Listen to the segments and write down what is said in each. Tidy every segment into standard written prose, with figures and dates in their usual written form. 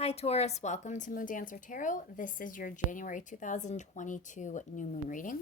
Hi Taurus, welcome to Moon Dancer Tarot. This is your January 2022 new moon reading.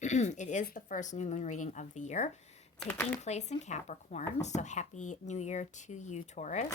It is the first new moon reading of the year, taking place in Capricorn. So happy new year to you, Taurus.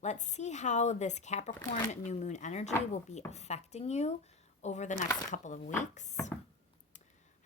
Let's see how this Capricorn new moon energy will be affecting you over the next couple of weeks.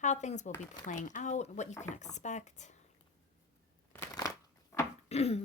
How things will be playing out, what you can expect.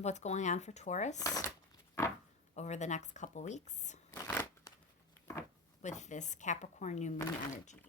What's going on for Taurus over the next couple weeks with this Capricorn new moon energy.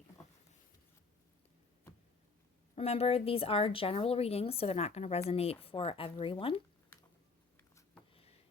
Remember, these are general readings, so they're not going to resonate for everyone.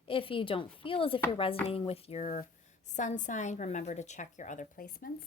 If you don't feel as if you're resonating with your sun sign, remember to check your other placements.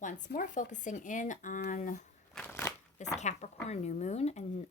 Once more, focusing in on this Capricorn new moon and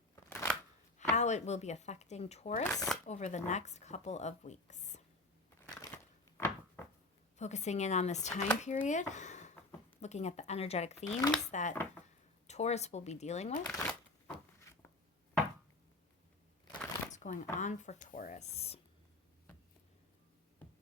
how it will be affecting Taurus over the next couple of weeks. Focusing in on this time period, looking at the energetic themes that Taurus will be dealing with. What's going on for Taurus?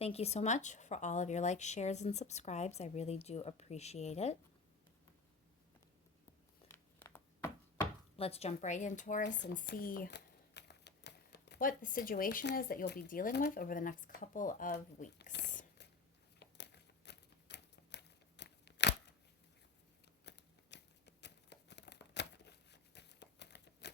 Thank you so much for all of your likes, shares, and subscribes. I really do appreciate it. Let's jump right in, Taurus, and see what the situation is that you'll be dealing with over the next couple of weeks.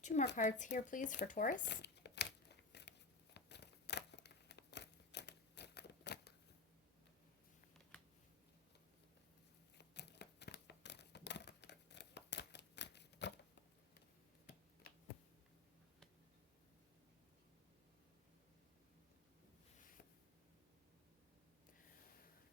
Two more cards here, please, for Taurus.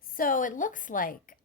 So it looks like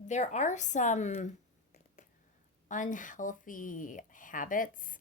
there are some unhealthy habits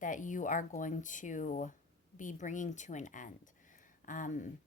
that you are going to be bringing to an end.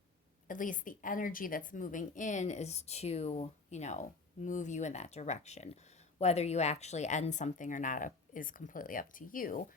At least the energy that's moving in is to, move you in that direction. Whether you actually end something or not is completely up to you.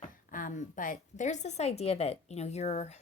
But there's this idea that, you're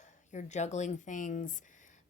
juggling things.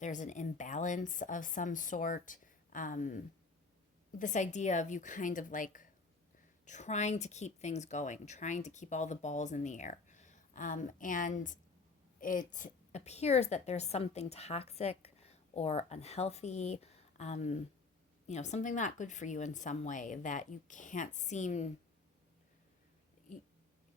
There's an imbalance of some sort. This idea of you kind of like trying to keep things going, trying to keep all the balls in the air. And it appears that there's something toxic or unhealthy, something not good for you in some way that you can't seem,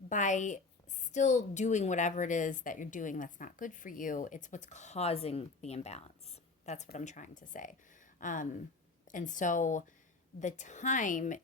by still doing whatever it is that you're doing that's not good for you, it's what's causing the imbalance. That's what I'm trying to say. And so the time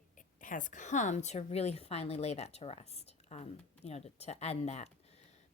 has come to really finally lay that to rest, to end that,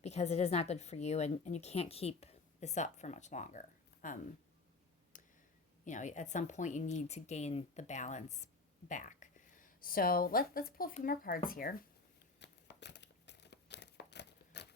because it is not good for you, and you can't keep this up for much longer. At some point you need to gain the balance back. So let's pull a few more cards here.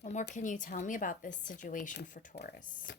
What more can you tell me about this situation for Taurus?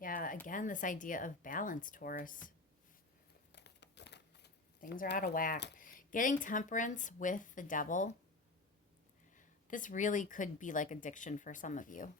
Yeah, again, this idea of balance, Taurus. Things are out of whack. Getting temperance with the devil. This really could be like addiction for some of you.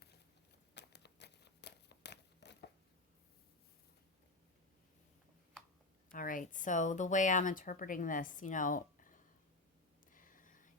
All right, so the way I'm interpreting this,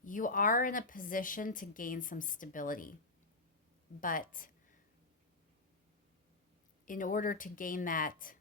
you are in a position to gain some stability, but in order to gain that,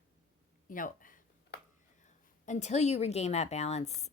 until you regain that balance,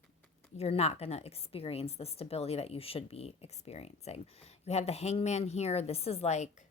you're not going to experience the stability that you should be experiencing. You have the Hangman here. This is like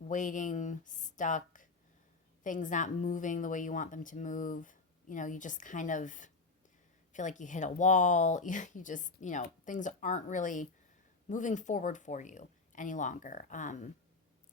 waiting, stuck, things not moving the way you want them to move. You just kind of feel like you hit a wall. You just, things aren't really moving forward for you any longer.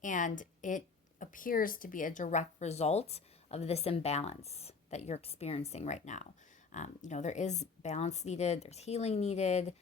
And it appears to be a direct result of this imbalance that you're experiencing right now. There is balance needed, there's healing needed.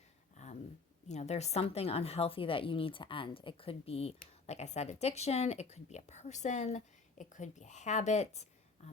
There's something unhealthy that you need to end. It could be, like I said, addiction. It could be a person. It could be a habit.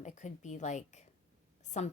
It could be like some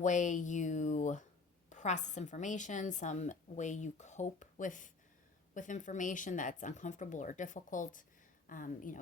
way you process information, some way you cope with information that's uncomfortable or difficult.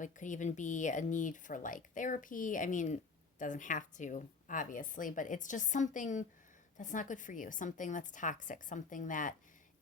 It could even be a need for like therapy. I mean, it doesn't have to, obviously, but it's just something that's not good for you, something that's toxic, something that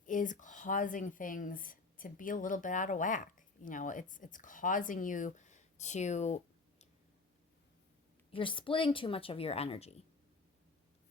is causing things to be a little bit out of whack. It's causing you to, you're splitting too much of your energy.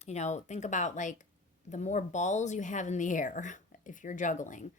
Think about like the more balls you have in the air, if you're juggling,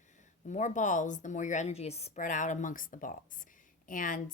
the more balls, the more your energy is spread out amongst the balls. And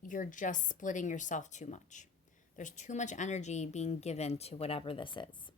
you're just splitting yourself too much. There's too much energy being given to whatever this is.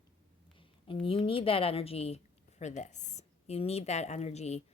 And you need that energy for this. You need that energy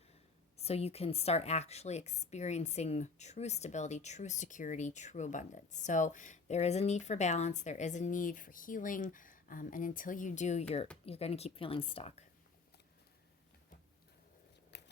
so you can start actually experiencing true stability, true security, true abundance. So there is a need for balance. There is a need for healing. And until you do, you're going to keep feeling stuck.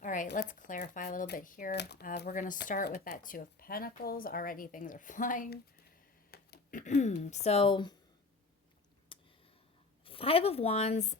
All right, let's clarify a little bit here. We're going to start with that Two of Pentacles. Already things are flying. So, Five of Wands,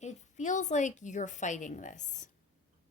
it feels like you're fighting this,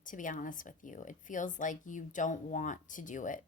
to be honest with you. It feels like you don't want to do it.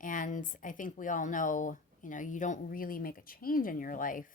And I think we all know, you don't really make a change in your life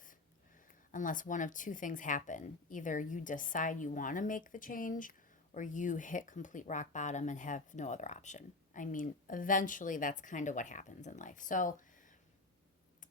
unless one of two things happen. Either you decide you want to make the change, or you hit complete rock bottom and have no other option. I mean, eventually that's kind of what happens in life. So,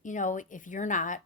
if you're not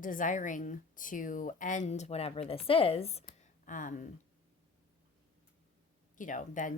desiring to end whatever this is, then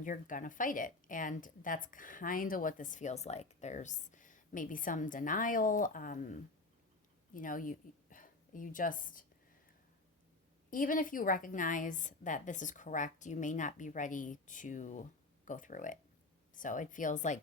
you're gonna fight it. And that's kind of what this feels like. There's maybe some denial. You just, even if you recognize that this is correct, you may not be ready to go through it. So it feels like,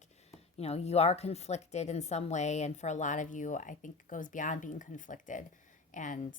you are conflicted in some way. And for a lot of you, I think it goes beyond being conflicted. And,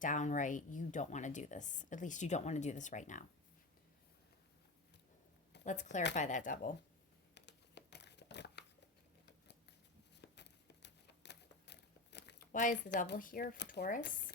downright, you don't want to do this. At least you don't want to do this right now. Let's clarify that, Devil. Why is the Devil here for Taurus?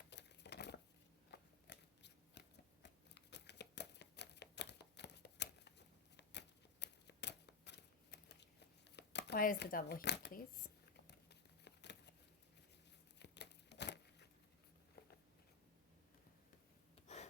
Why is the Devil here, please?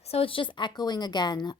So it's just echoing again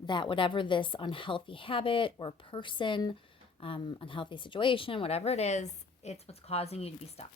that whatever this unhealthy habit or person, unhealthy situation, whatever it is, it's what's causing you to be stuck.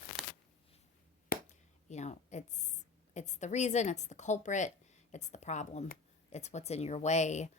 It's the reason, it's the culprit, it's the problem, it's what's in your way.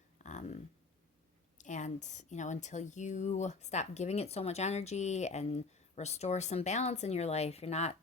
And until you stop giving it so much energy and restore some balance in your life, you're not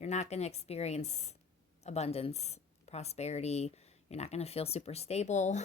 going to experience abundance, prosperity. You're not going to feel super stable.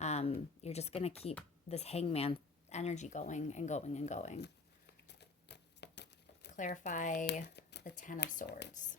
You're just going to keep this hangman energy going and going and going. Clarify the Ten of Swords.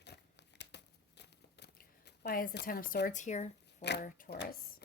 Why is the Ten of Swords here for Taurus?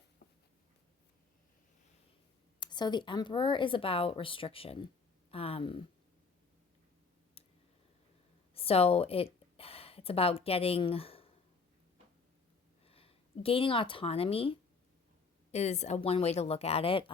So the Emperor is about restriction. So it's about gaining autonomy is one way to look at it.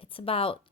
It's about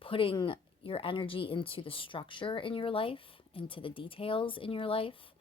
putting your energy into the structure in your life, into the details in your life,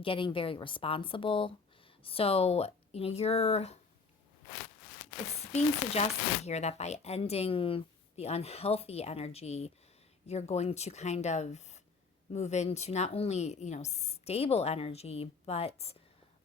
getting very responsible. So, it's being suggested here that by ending the unhealthy energy, you're going to kind of move into not only, stable energy, but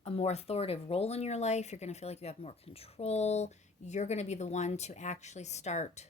a more authoritative role in your life. You're going to feel like you have more control. You're going to be the one to actually start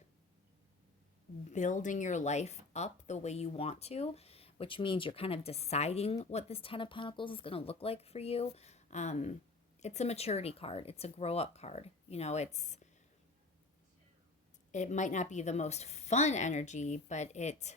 building your life up the way you want to, which means you're kind of deciding what this Ten of Pentacles is going to look like for you. It's a maturity card. It's a grow up card. it might not be the most fun energy, but it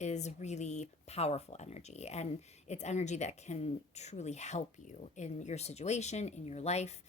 is really powerful energy. And it's energy that can truly help you in your situation, in your life,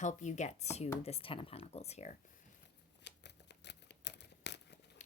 help you get to this Ten of Pentacles here.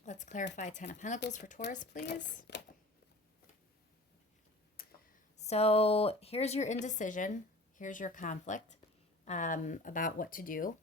Let's clarify Ten of Pentacles for Taurus, please. So here's your indecision. Here's your conflict about what to do.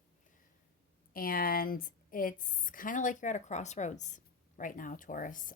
And it's kind of like you're at a crossroads right now, Taurus.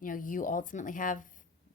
You ultimately have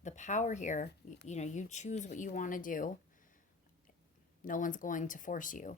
the power here. You choose what you want to do. No one's going to force you.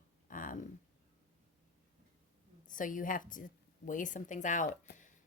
So you have to weigh some things out.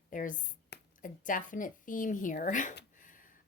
There's a definite theme here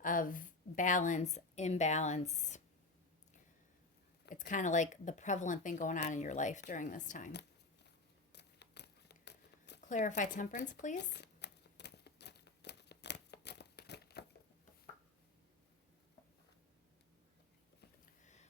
of balance, imbalance. It's kind of like the prevalent thing going on in your life during this time. Clarify Temperance, please.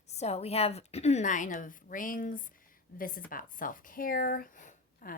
So we have Nine of Rings. This is about self-care,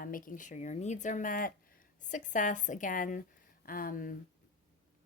making sure your needs are met, success again.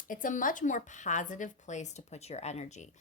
It's a much more positive place to put your energy.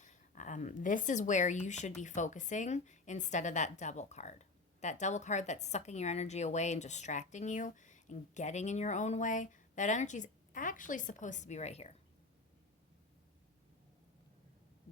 This is where you should be focusing instead of that Devil card. That Devil card that's sucking your energy away and distracting you and getting in your own way. That energy is actually supposed to be right here.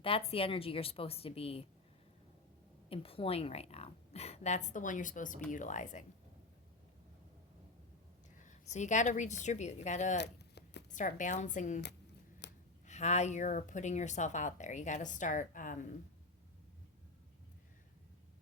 That's the energy you're supposed to be employing right now. That's the one you're supposed to be utilizing. So you got to redistribute. You got to start balancing how you're putting yourself out there. You got to start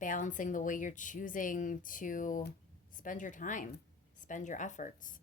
balancing the way you're choosing to spend your time, spend your efforts.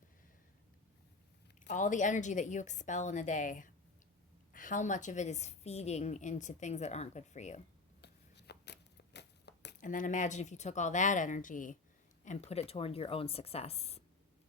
All the energy that you expel in a day, how much of it is feeding into things that aren't good for you? And then imagine if you took all that energy and put it toward your own success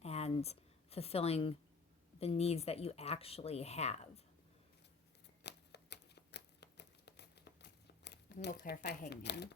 and fulfilling the needs that you actually have. And we'll clarify Hangman.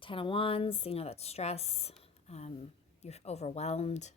Ten of Wands, that stress. You're overwhelmed.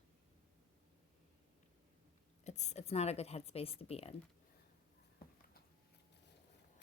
It's not a good headspace to be in.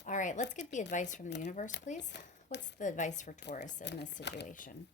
All right, let's get the advice from the universe, please. What's the advice for Taurus in this situation?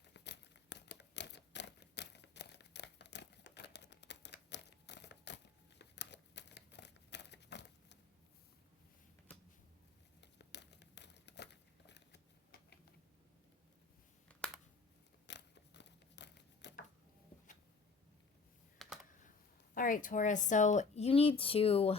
All right, Taurus, so you need to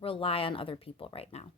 rely on other people right now.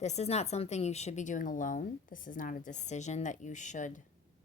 This is not something you should be doing alone. This is not a decision that you should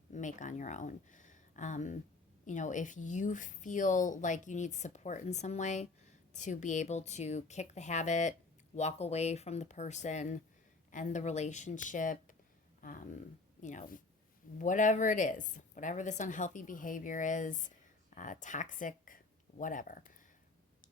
make on your own. If you feel like you need support in some way to be able to kick the habit, walk away from the person and the relationship, whatever it is, whatever this unhealthy behavior is, toxic, whatever,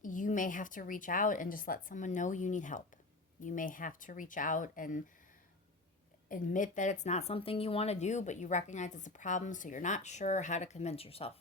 you may have to reach out and just let someone know you need help. You may have to reach out and admit that it's not something you want to do, but you recognize it's a problem, so you're not sure how to convince yourself.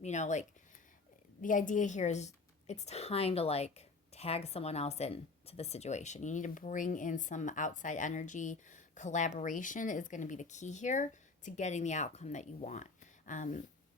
The idea here is it's time to tag someone else in to the situation. You need to bring in some outside energy. Collaboration is going to be the key here to getting the outcome that you want.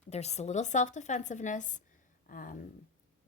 There's a little self-defensiveness,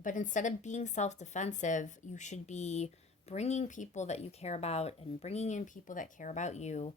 but instead of being self-defensive, you should be bringing people that you care about and bringing in people that care about you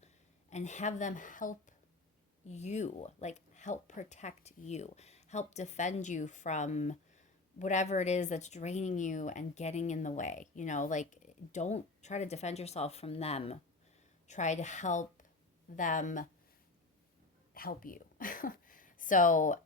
and have them help you, help protect you, help defend you from whatever it is that's draining you and getting in the way. Don't try to defend yourself from them. Try to help them help you. So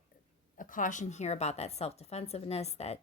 a caution here about that self-defensiveness that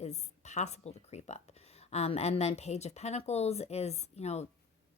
is possible to creep up. And then Page of Pentacles is,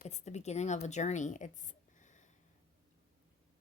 it's the beginning of a journey.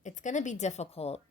It's going to be difficult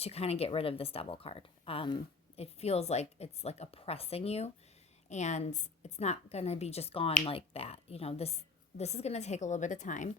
to kind of get rid of this Devil card. It feels like it's oppressing you, and it's not going to be just gone like that. this is going to take a little bit of time.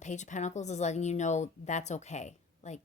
Page of Pentacles is letting you know that's okay. Like,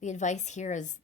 the advice here is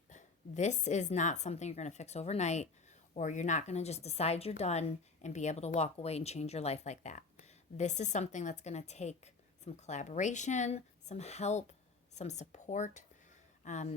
this is not something you're going to fix overnight, or you're not going to just decide you're done and be able to walk away and change your life like that. This is something that's going to take some collaboration, some help, some support.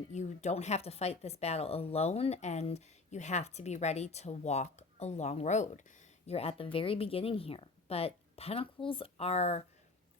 You don't have to fight this battle alone, and you have to be ready to walk a long road. You're at the very beginning here, but Pentacles are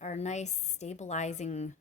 nice stabilizing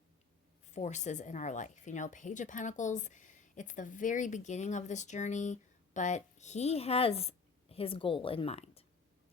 forces in our life. You know, Page of Pentacles, it's the very beginning of this journey, but he has his goal in mind.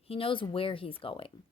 He knows where he's going.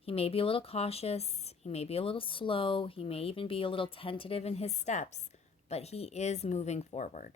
He may be a little cautious, he may be a little slow, he may even be a little tentative in his steps, but he is moving forward.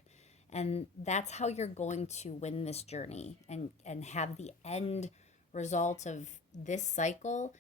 And that's how you're going to win this journey and have the end result of this cycle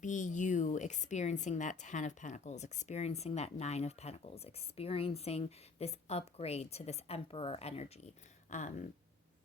be you experiencing that 10 of Pentacles, experiencing that 9 of Pentacles, experiencing this upgrade to this Emperor energy.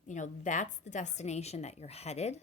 You know, that's the destination that you're headed.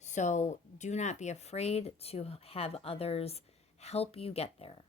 So do not be afraid to have others help you get there.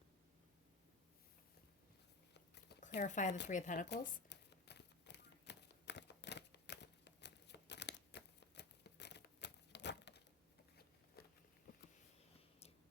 Clarify the 3 of Pentacles.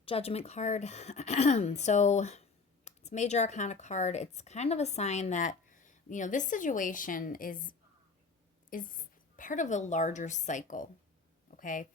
Judgment card. So it's Major Arcana card. It's kind of a sign that, you know, this situation is part of a larger cycle, okay?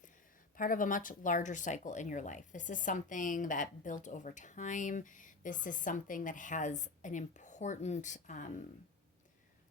Part of a much larger cycle in your life. This is something that built over time. This is something that has an important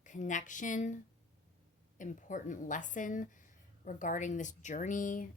connection, important lesson regarding this journey,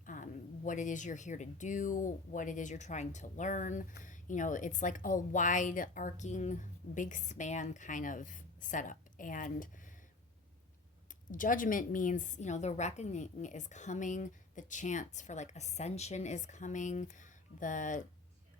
what it is you're here to do, what it is you're trying to learn. You know, it's like a wide arcing, big span kind of setup. And judgment means, you know, the reckoning is coming, the chance for like ascension is coming, the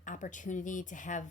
opportunity to have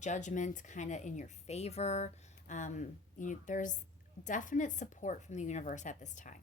judgment kind of in your favor. There's definite support from the universe at this time.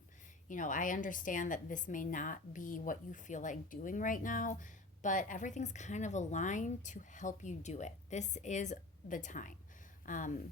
You know, I understand that this may not be what you feel like doing right now, but everything's kind of aligned to help you do it. This is the time.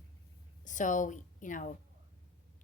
So, you know,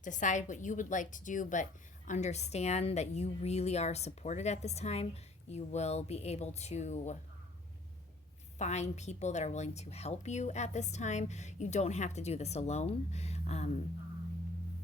decide what you would like to do, but understand that you really are supported at this time. You will be able to find people that are willing to help you at this time. You don't have to do this alone.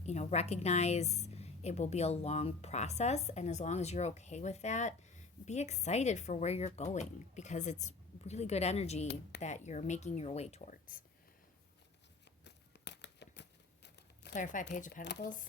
You know, recognize it will be a long process, and as long as you're okay with that, be excited for where you're going, because it's really good energy that you're making your way towards. Clarify Page of Pentacles.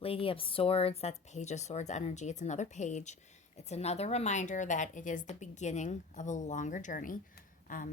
Lady of Swords, that's Page of Swords energy. It's another page. It's another reminder that it is the beginning of a longer journey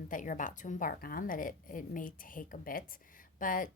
that you're about to embark on, that it may take a bit. But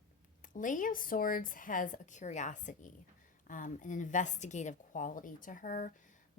Lady of Swords has a curiosity, an investigative quality to her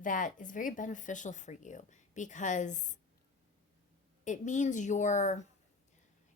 that is very beneficial for you, because it means you're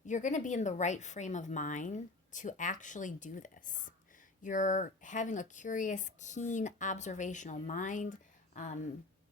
going to be in the right frame of mind to actually do this. You're having a curious, keen, observational mind.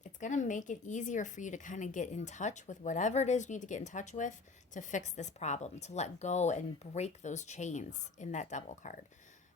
It's going to make it easier for you to kind of get in touch with whatever it is you need to get in touch with to fix this problem, to let go and break those chains in that Devil card.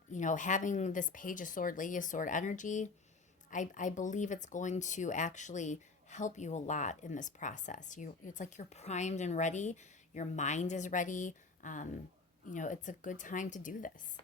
You know, having this Page of Sword, Lady of Sword energy, I believe it's going to actually help you a lot in this process. It's like you're primed and ready. Your mind is ready. You know, it's a good time to do this.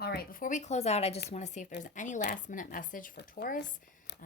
All right, before we close out, I just want to see if there's any last minute message for Taurus.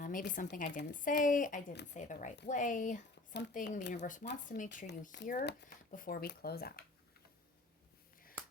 Maybe something I didn't say the right way, something the universe wants to make sure you hear before we close out.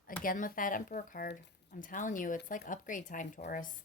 Again, with that Emperor card, I'm telling you, it's like upgrade time, Taurus.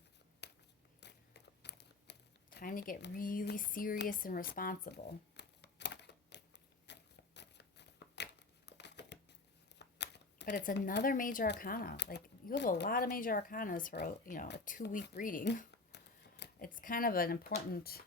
Time to get really serious and responsible. But it's another major arcana. Like, you have a lot of major arcanas for, you know, a 2-week reading. It's kind of an important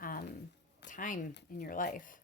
time in your life.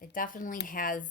It definitely has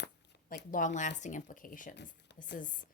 like long-lasting implications. This is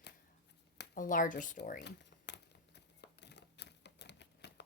a larger story.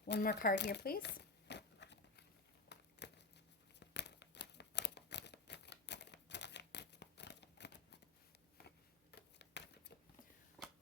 One more card here, please.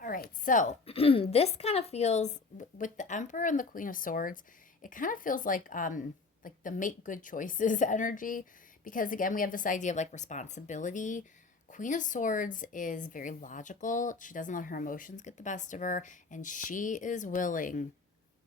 All right, so this kind of feels, with the Emperor and the Queen of Swords, it kind of feels like the make good choices energy, because again, we have this idea of like responsibility. Queen of Swords is very logical. She doesn't let her emotions get the best of her, and she is willing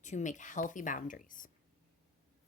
to make healthy boundaries.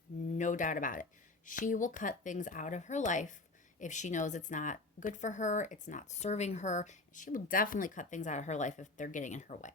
No doubt about it. She will cut things out of her life if she knows it's not good for her, it's not serving her. She will definitely cut things out of her life if they're getting in her way.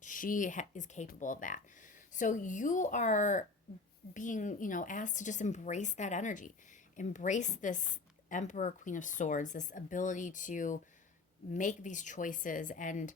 She is capable of that. So you are being, asked to just embrace that energy. Embrace this Emperor, Queen of Swords, this ability to make these choices and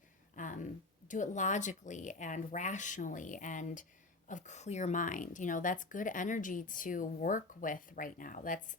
do it logically and rationally and of clear mind. That's good energy to work with right now. That's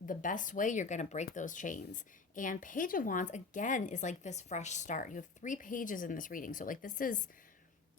the best way you're going to break those chains. And Page of Wands, again, is like this fresh start. You have 3 pages in this reading. So like this is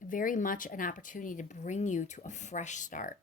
very much an opportunity to bring you to a fresh start,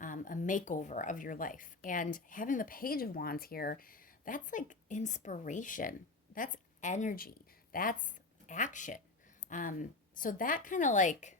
a makeover of your life. And having the Page of Wands here, that's like inspiration. That's energy. That's action. So that kind of like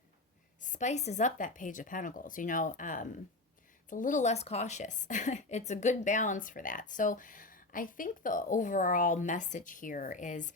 spices up that Page of Pentacles, it's a little less cautious. It's a good balance for that. So I think the overall message here is,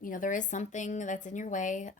there is something that's in your way.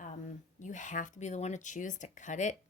You have to be the one to choose to cut it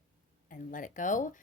and let it go.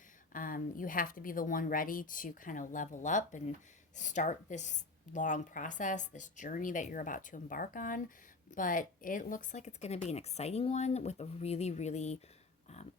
You have to be the one ready to kind of level up and start this long process, this journey that you're about to embark on. But it looks like it's going to be an exciting one with a really, really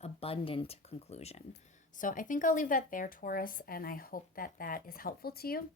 abundant conclusion. So I think I'll leave that there, Taurus, and I hope that that is helpful to you.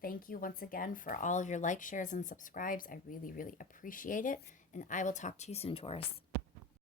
Thank you once again for all of your likes, shares, and subscribes. I really, really appreciate it. And I will talk to you soon, Taurus.